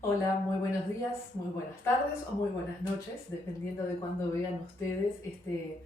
Hola, muy buenos días, muy buenas tardes o muy buenas noches, dependiendo de cuándo vean ustedes este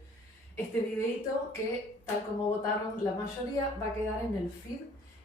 videito que, tal como votaron la mayoría, va a quedar en el feed.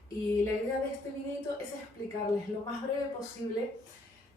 Y la idea de este videito es explicarles lo más breve posible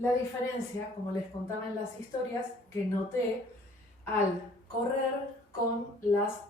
la diferencia, como les contaba en las historias, que noté al correr con las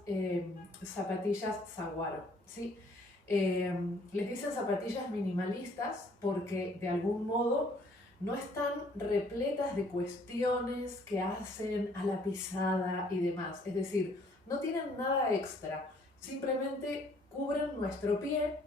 zapatillas Saguaro, ¿sí? Les dicen zapatillas minimalistas porque de algún modo no están repletas de cuestiones que hacen a la pisada y demás. Es decir, no tienen nada extra, simplemente cubren nuestro pie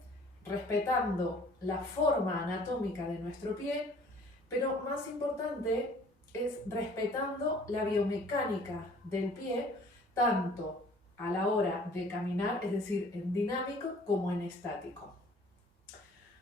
respetando la forma anatómica de nuestro pie, pero más importante es respetando la biomecánica del pie, tanto a la hora de caminar, es decir, en dinámico como en estático.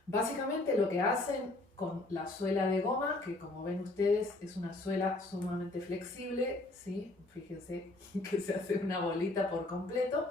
Básicamente lo que hacen con la suela de goma, que como ven ustedes es una suela sumamente flexible, ¿sí? Fíjense que se hace una bolita por completo,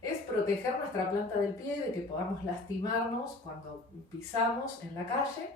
es proteger nuestra planta del pie de que podamos lastimarnos cuando pisamos en la calle.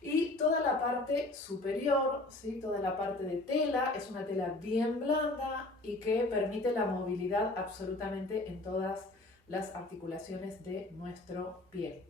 Y toda la parte superior, ¿sí? Toda la parte de tela, es una tela bien blanda y que permite la movilidad absolutamente en todas las articulaciones de nuestro pie.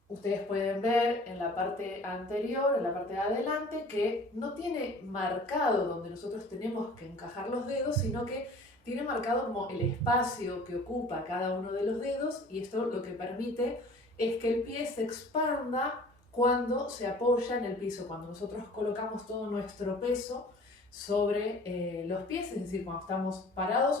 Ustedes pueden ver en la parte anterior, en la parte de adelante, que no tiene marcado donde nosotros tenemos que encajar los dedos, sino que tiene marcado como el espacio que ocupa cada uno de los dedos, y esto lo que permite es que el pie se expanda cuando se apoya en el piso, cuando nosotros colocamos todo nuestro peso sobre los pies, es decir, cuando estamos parados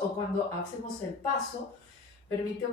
o cuando hacemos el paso. Permite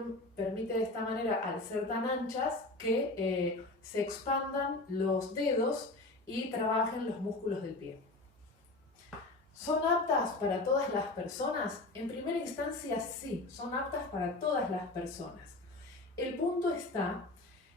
de esta manera, al ser tan anchas, que se expandan los dedos y trabajen los músculos del pie. ¿Son aptas para todas las personas? En primera instancia sí, son aptas para todas las personas. El punto está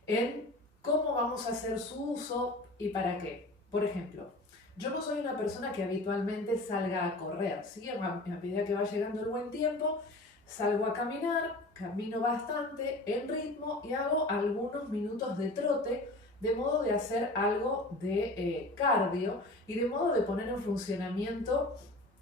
en cómo vamos a hacer su uso y para qué. Por ejemplo, yo no soy una persona que habitualmente salga a correr, ¿sí? A medida que va llegando el buen tiempo, salgo a caminar, camino bastante en ritmo y hago algunos minutos de trote, de modo de hacer algo de cardio y de modo de poner en funcionamiento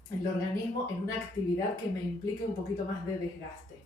el organismo en una actividad que me implique un poquito más de desgaste.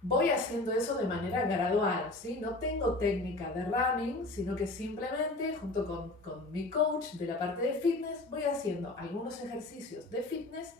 Voy haciendo eso de manera gradual, ¿sí? No tengo técnica de running, sino que simplemente junto con mi coach de la parte de fitness voy haciendo algunos ejercicios de fitness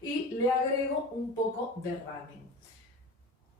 y le agrego un poco de running.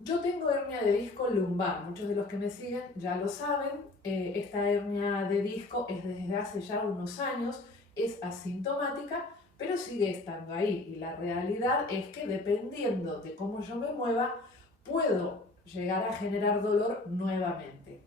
Yo tengo hernia de disco lumbar, muchos de los que me siguen ya lo saben. Esta hernia de disco es desde hace ya unos años, es asintomática, pero sigue estando ahí. Y la realidad es que dependiendo de cómo yo me mueva, puedo llegar a generar dolor nuevamente.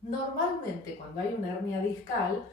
Normalmente cuando hay una hernia discal,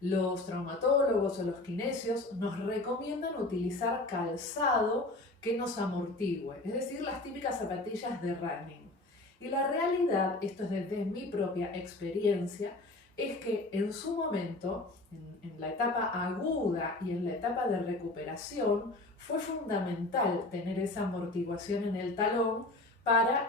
los traumatólogos o los kinesios nos recomiendan utilizar calzado que nos amortigüe, es decir, las típicas zapatillas de running. Y la realidad, esto es desde mi propia experiencia, es que en su momento, en la etapa aguda y en la etapa de recuperación, fue fundamental tener esa amortiguación en el talón para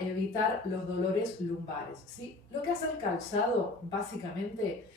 evitar los dolores lumbares, ¿sí? Lo que hace el calzado básicamente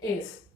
es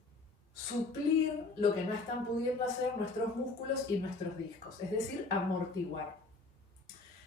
suplir lo que no están pudiendo hacer nuestros músculos y nuestros discos, es decir, amortiguar.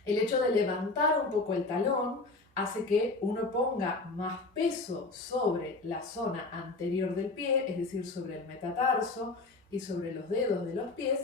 El hecho de levantar un poco el talón hace que uno ponga más peso sobre la zona anterior del pie, es decir, sobre el metatarso y sobre los dedos de los pies,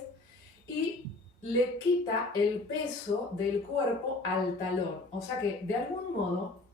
y le quita el peso del cuerpo al talón. O sea que, de algún modo,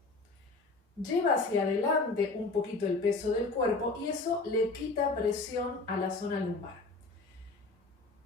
lleva hacia adelante un poquito el peso del cuerpo y eso le quita presión a la zona lumbar.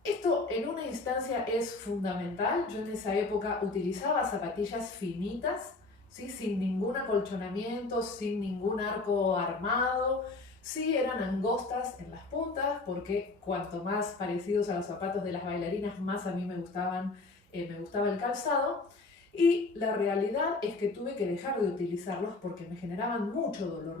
Esto en una instancia es fundamental. Yo en esa época utilizaba zapatillas finitas, ¿sí? Sin ningún acolchonamiento, sin ningún arco armado. Sí eran angostas en las puntas porque cuanto más parecidos a los zapatos de las bailarinas, más a mí me gustaba el calzado. Y la realidad es que tuve que dejar de utilizarlos porque me generaban mucho dolor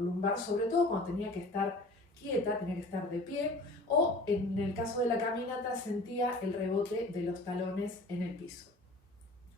lumbar, sobre todo cuando tenía que estar quieta, tenía que estar de pie, o en el caso de la caminata sentía el rebote de los talones en el piso.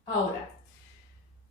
Ahora,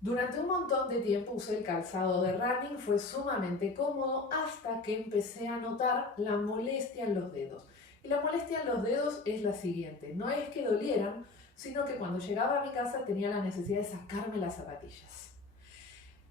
Durante un montón de tiempo usé el calzado de running, fue sumamente cómodo hasta que empecé a notar la molestia en los dedos. Y la molestia en los dedos es la siguiente, no es que dolieran, sino que cuando llegaba a mi casa tenía la necesidad de sacarme las zapatillas.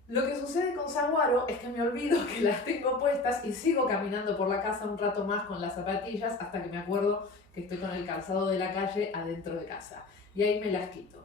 Lo que sucede con Saguaro es que me olvido que las tengo puestas y sigo caminando por la casa un rato más con las zapatillas hasta que me acuerdo que estoy con el calzado de la calle adentro de casa. Y ahí me las quito.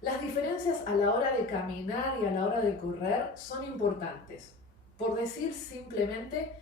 Las diferencias a la hora de caminar y a la hora de correr son importantes. Por decir simplemente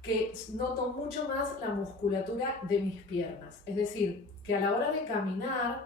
que noto mucho más la musculatura de mis piernas. Es decir, que a la hora de caminar,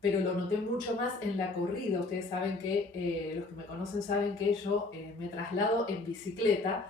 pero lo noté mucho más en la corrida. Ustedes saben que, los que me conocen saben que yo me traslado en bicicleta.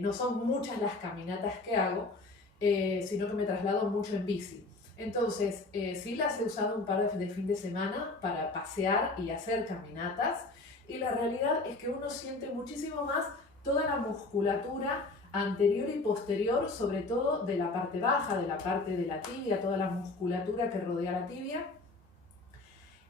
No son muchas las caminatas que hago, sino que me traslado mucho en bici. Entonces, sí las he usado un par de fin de semana para pasear y hacer caminatas. Y la realidad es que uno siente muchísimo más toda la musculatura anterior y posterior, sobre todo de la parte baja, de la parte de la tibia, toda la musculatura que rodea la tibia.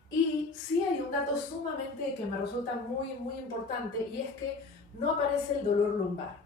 Y sí hay un dato sumamente que me resulta muy importante, y es que no aparece el dolor lumbar.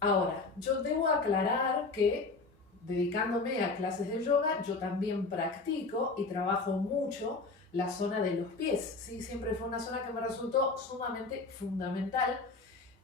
Ahora, yo debo aclarar que dedicándome a clases de yoga, yo también practico y trabajo mucho la zona de los pies. ¿Sí? Siempre fue una zona que me resultó sumamente fundamental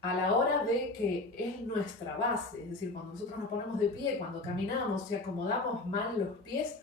a la hora de que es nuestra base. Es decir, cuando nosotros nos ponemos de pie, cuando caminamos y acomodamos mal los pies,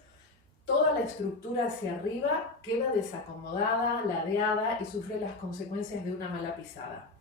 toda la estructura hacia arriba queda desacomodada, ladeada y sufre las consecuencias de una mala pisada.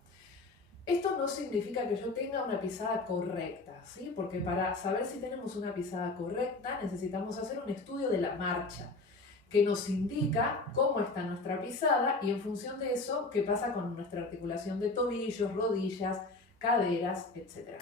Esto no significa que yo tenga una pisada correcta, ¿sí? Porque para saber si tenemos una pisada correcta necesitamos hacer un estudio de la marcha que nos indica cómo está nuestra pisada y en función de eso qué pasa con nuestra articulación de tobillos, rodillas, caderas, etc.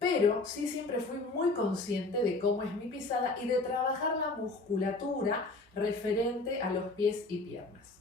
Pero sí siempre fui muy consciente de cómo es mi pisada y de trabajar la musculatura referente a los pies y piernas.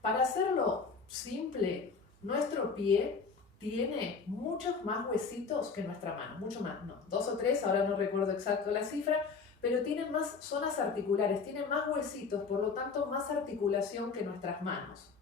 Para hacerlo simple, nuestro pie tiene muchos más huesitos que nuestra mano, mucho más, no, 2 o 3, ahora no recuerdo exacto la cifra, pero tienen más zonas articulares, tienen más huesitos, por lo tanto más articulación que nuestras manos.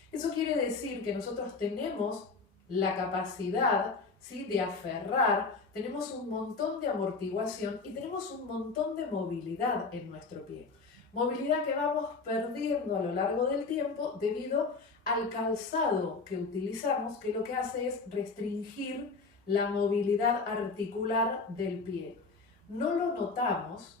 Eso quiere decir que nosotros tenemos la capacidad, ¿sí?, de aferrar, tenemos un montón de amortiguación y tenemos un montón de movilidad en nuestro pie. Movilidad que vamos perdiendo a lo largo del tiempo debido al calzado que utilizamos, que lo que hace es restringir la movilidad articular del pie. No lo notamos,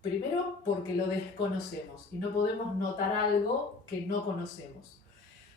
primero porque lo desconocemos y no podemos notar algo que no conocemos.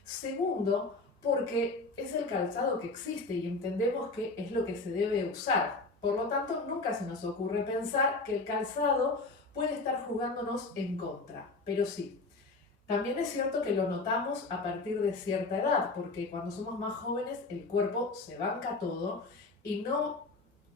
Segundo, porque es el calzado que existe y entendemos que es lo que se debe usar. Por lo tanto, nunca se nos ocurre pensar que el calzado puede estar jugándonos en contra, pero sí. También es cierto que lo notamos a partir de cierta edad, porque cuando somos más jóvenes el cuerpo se banca todo y no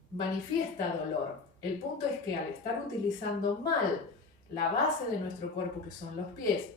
manifiesta dolor. El punto es que al estar utilizando mal la base de nuestro cuerpo, que son los pies,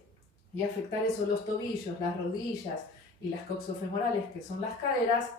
y afectar eso los tobillos, las rodillas y las coxofemorales, que son las caderas,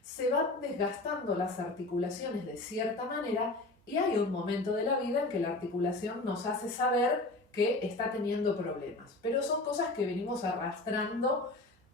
se van desgastando las articulaciones de cierta manera y hay un momento de la vida en que la articulación nos hace saber que está teniendo problemas. Pero son cosas que venimos arrastrando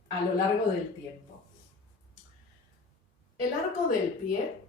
a lo largo del tiempo. El arco del pie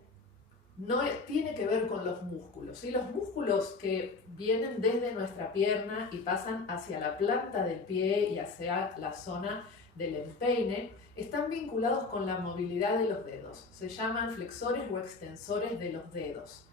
no tiene que ver con los músculos, ¿sí? Los músculos que vienen desde nuestra pierna y pasan hacia la planta del pie y hacia la zona del empeine están vinculados con la movilidad de los dedos. Se llaman flexores o extensores de los dedos.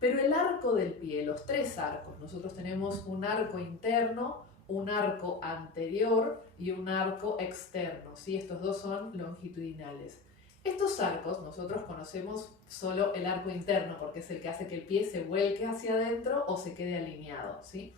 Pero el arco del pie, los 3 arcos, nosotros tenemos un arco interno, un arco anterior y un arco externo, ¿sí? Estos 2 son longitudinales. Estos arcos nosotros conocemos solo el arco interno porque es el que hace que el pie se vuelque hacia adentro o se quede alineado, ¿sí?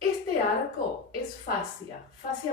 Este arco es fascia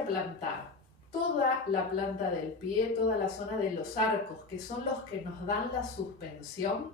plantar. Toda la planta del pie, toda la zona de los arcos, que son los que nos dan la suspensión,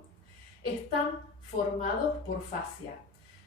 están formados por fascia.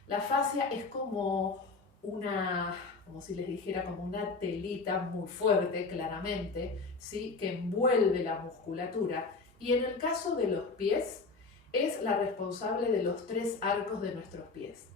La fascia es como si les dijera, como una telita muy fuerte, claramente, ¿sí?, que envuelve la musculatura. Y en el caso de los pies, es la responsable de los 3 arcos de nuestros pies.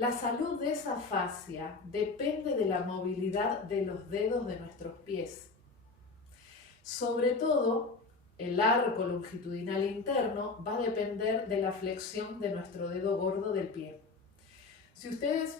La salud de esa fascia depende de la movilidad de los dedos de nuestros pies. Sobre todo, el arco longitudinal interno va a depender de la flexión de nuestro dedo gordo del pie. Si ustedes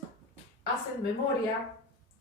hacen memoria,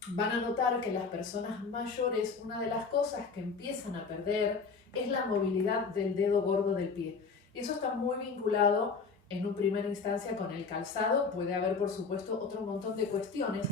van a notar que las personas mayores, una de las cosas que empiezan a perder es la movilidad del dedo gordo del pie. Y eso está muy vinculado en una primera instancia con el calzado. Puede haber, por supuesto, otro montón de cuestiones,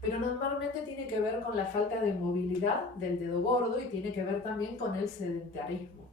pero normalmente tiene que ver con la falta de movilidad del dedo gordo y tiene que ver también con el sedentarismo.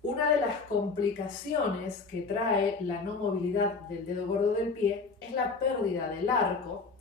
Una de las complicaciones que trae la no movilidad del dedo gordo del pie es la pérdida del arco.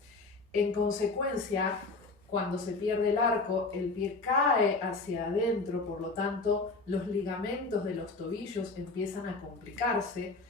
En consecuencia, cuando se pierde el arco, el pie cae hacia adentro, por lo tanto, los ligamentos de los tobillos empiezan a complicarse.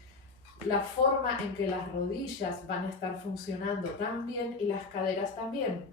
La forma en que las rodillas van a estar funcionando también y las caderas también.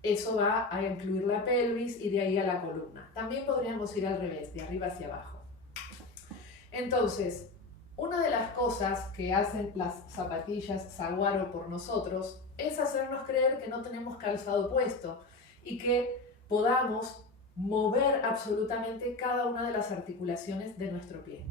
Eso va a incluir la pelvis y de ahí a la columna. También podríamos ir al revés, de arriba hacia abajo. Entonces, una de las cosas que hacen las zapatillas Saguaro por nosotros es hacernos creer que no tenemos calzado puesto y que podamos mover absolutamente cada una de las articulaciones de nuestro pie.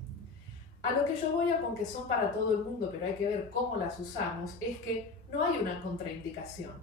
A lo que yo voy a con que son para todo el mundo, pero hay que ver cómo las usamos, es que no hay una contraindicación.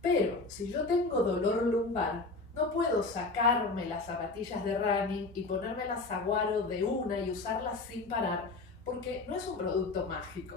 Pero si yo tengo dolor lumbar, no puedo sacarme las zapatillas de running y ponerme las Saguaro de una y usarlas sin parar, porque no es un producto mágico.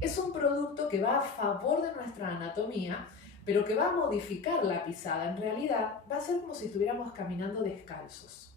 Es un producto que va a favor de nuestra anatomía, pero que va a modificar la pisada. En realidad, va a ser como si estuviéramos caminando descalzos.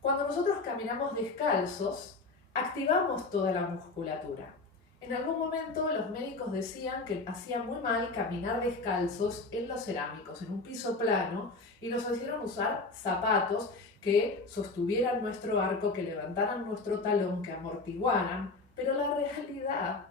Cuando nosotros caminamos descalzos, activamos toda la musculatura. En algún momento los médicos decían que hacía muy mal caminar descalzos en los cerámicos, en un piso plano, y nos hicieron usar zapatos que sostuvieran nuestro arco, que levantaran nuestro talón, que amortiguaran, pero la realidad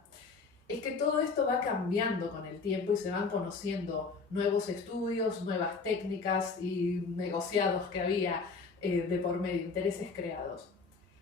es que todo esto va cambiando con el tiempo y se van conociendo nuevos estudios, nuevas técnicas y negociados que había de por medio, intereses creados.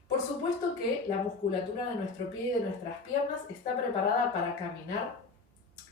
Por supuesto que la musculatura de nuestro pie y de nuestras piernas está preparada para caminar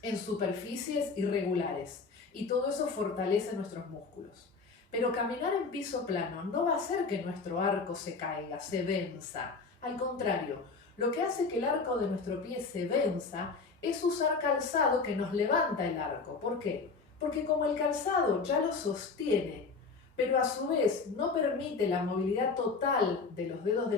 en superficies irregulares y todo eso fortalece nuestros músculos. Pero caminar en piso plano no va a hacer que nuestro arco se caiga, se venza. Al contrario, lo que hace que el arco de nuestro pie se venza es usar calzado que nos levanta el arco. ¿Por qué? Porque como el calzado ya lo sostiene, pero a su vez no permite la movilidad total de los dedos de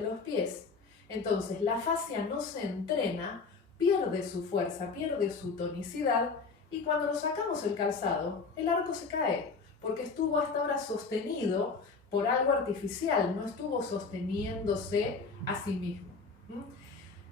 los pies, entonces la fascia no se entrena, pierde su fuerza, pierde su tonicidad, y cuando nos sacamos el calzado, el arco se cae, porque estuvo hasta ahora sostenido por algo artificial, no estuvo sosteniéndose a sí mismo.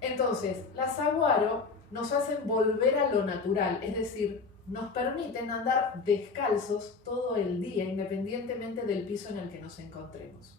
Entonces, las Saguaro nos hacen volver a lo natural, es decir, nos permiten andar descalzos todo el día, independientemente del piso en el que nos encontremos.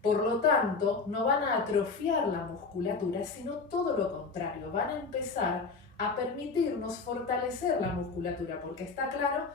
Por lo tanto, no van a atrofiar la musculatura, sino todo lo contrario, van a empezar a permitirnos fortalecer la musculatura, porque está claro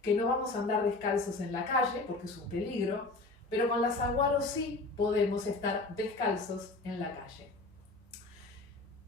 que no vamos a andar descalzos en la calle, porque es un peligro, pero con las Saguaro sí podemos estar descalzos en la calle.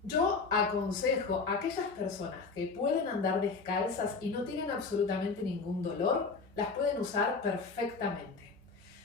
Yo aconsejo a aquellas personas que pueden andar descalzas y no tienen absolutamente ningún dolor, las pueden usar perfectamente.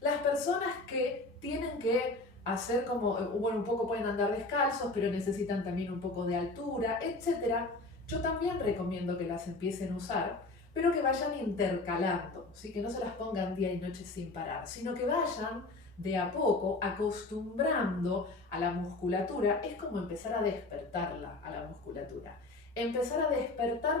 Las personas que tienen que hacer como, bueno, un poco pueden andar descalzos, pero necesitan también un poco de altura, etc., yo también recomiendo que las empiecen a usar, pero que vayan intercalando, ¿sí? Que no se las pongan día y noche sin parar, sino que vayan de a poco acostumbrando a la musculatura. Es como empezar a despertarla a la musculatura. Empezar a despertar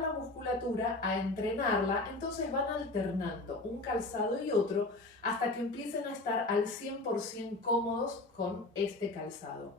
la musculatura, a entrenarla, entonces van alternando un calzado y otro hasta que empiecen a estar al 100% cómodos con este calzado.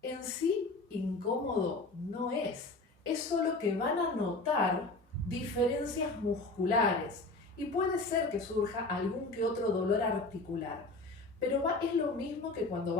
En sí, incómodo no es solo que van a notar diferencias musculares y puede ser que surja algún que otro dolor articular. Pero es lo mismo que cuando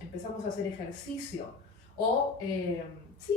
empezamos a hacer ejercicio, o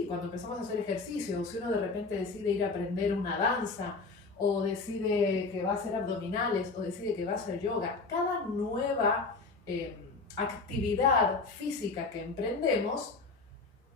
cuando empezamos a hacer ejercicio, o si uno de repente decide ir a aprender una danza, o decide que va a hacer abdominales, o decide que va a hacer yoga. Cada nueva actividad física que emprendemos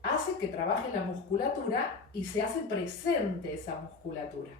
hace que trabaje la musculatura y se hace presente esa musculatura.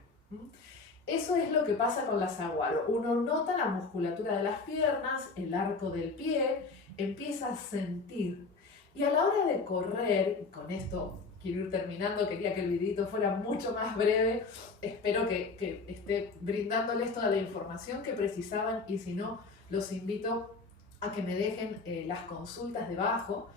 Eso es lo que pasa con la saguaro. Uno nota la musculatura de las piernas, el arco del pie, empieza a sentir. Y a la hora de correr, y con esto quiero ir terminando, quería que el videito fuera mucho más breve, espero que esté brindándoles toda la información que precisaban, y si no, los invito a que me dejen las consultas debajo.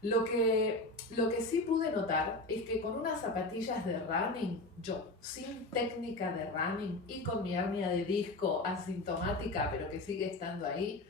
Lo que sí pude notar es que con unas zapatillas de running, yo sin técnica de running y con mi hernia de disco asintomática, pero que sigue estando ahí,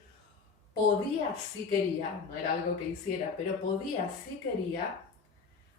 podía, si quería, no era algo que hiciera, pero podía, si quería,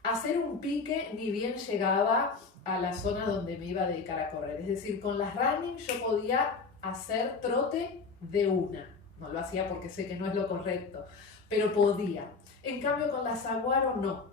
hacer un pique ni bien llegaba a la zona donde me iba a dedicar a correr. Es decir, con las running yo podía hacer trote de una. No lo hacía porque sé que no es lo correcto, pero podía. En cambio con la saguaro no,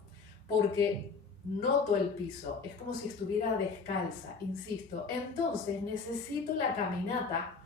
porque noto el piso, es como si estuviera descalza, insisto. Entonces necesito la caminata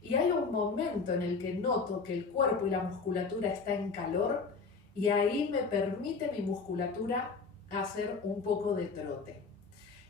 y hay un momento en el que noto que el cuerpo y la musculatura está en calor y ahí me permite mi musculatura hacer un poco de trote.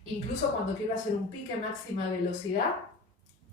Incluso cuando quiero hacer un pique máxima velocidad,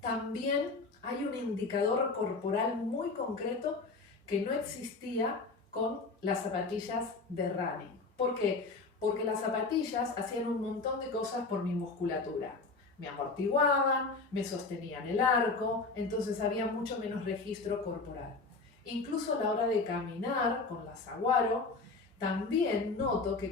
también hay un indicador corporal muy concreto que no existía con las zapatillas de running. ¿Por qué? Porque las zapatillas hacían un montón de cosas por mi musculatura. Me amortiguaban, me sostenían el arco, entonces había mucho menos registro corporal. Incluso a la hora de caminar con la saguaro, también noto que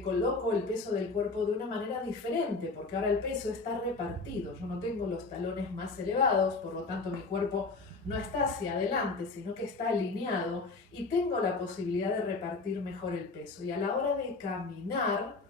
coloco el peso del cuerpo de una manera diferente, porque ahora el peso está repartido. Yo no tengo los talones más elevados, por lo tanto mi cuerpo no está hacia adelante, sino que está alineado y tengo la posibilidad de repartir mejor el peso. Y a la hora de caminar,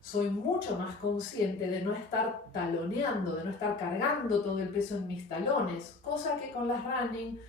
soy mucho más consciente de no estar taloneando, de no estar cargando todo el peso en mis talones, cosa que con las running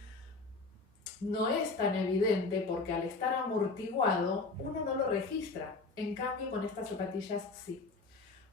no es tan evidente porque al estar amortiguado uno no lo registra. En cambio con estas zapatillas sí.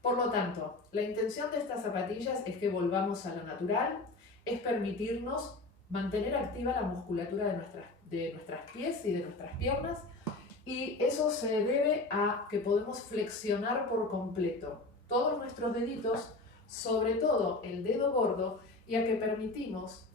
Por lo tanto, la intención de estas zapatillas es que volvamos a lo natural, es permitirnos mantener activa la musculatura de nuestras pies y de nuestras piernas, y eso se debe a que podemos flexionar por completo todos nuestros deditos, sobre todo el dedo gordo, y a que permitimos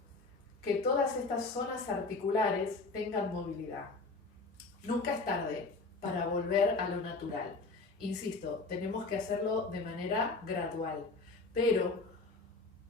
que todas estas zonas articulares tengan movilidad. Nunca es tarde para volver a lo natural. Insisto, tenemos que hacerlo de manera gradual, pero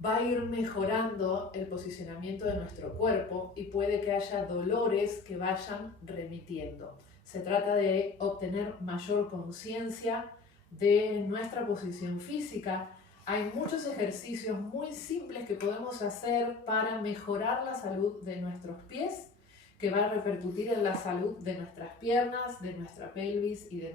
va a ir mejorando el posicionamiento de nuestro cuerpo y puede que haya dolores que vayan remitiendo. Se trata de obtener mayor conciencia de nuestra posición física. Hay muchos ejercicios muy simples que podemos hacer para mejorar la salud de nuestros pies, que va a repercutir en la salud de nuestras piernas, de nuestra pelvis y de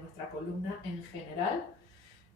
nuestra columna en general,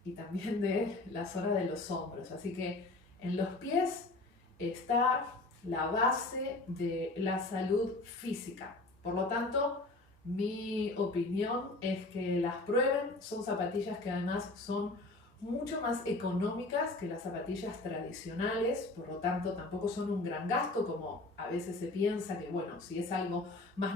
y también de la zona de los hombros. Así que en los pies está la base de la salud física. Por lo tanto, mi opinión es que las prueben. Son zapatillas que además son mucho más económicas que las zapatillas tradicionales, por lo tanto tampoco son un gran gasto, como a veces se piensa que, bueno, si es algo más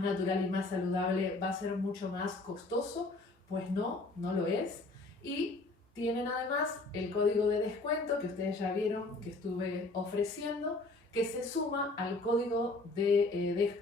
natural y más saludable va a ser mucho más costoso. Pues no, no lo es. Y tienen además el código de descuento que ustedes ya vieron que estuve ofreciendo, que se suma al código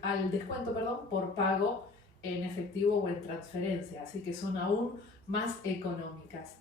al descuento, por pago en efectivo o en transferencia, así que son aún más económicas.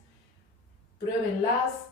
Pruébenlas,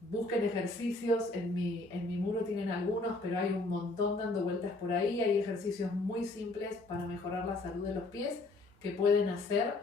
busquen ejercicios, en mi muro tienen algunos, pero hay un montón dando vueltas por ahí. Hay ejercicios muy simples para mejorar la salud de los pies que pueden hacer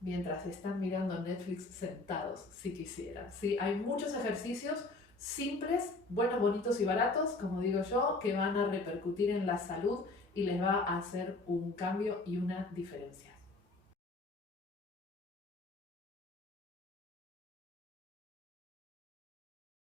mientras están mirando Netflix sentados, si quisieran. Sí, hay muchos ejercicios simples, buenos, bonitos y baratos, como digo yo, que van a repercutir en la salud y les va a hacer un cambio y una diferencia.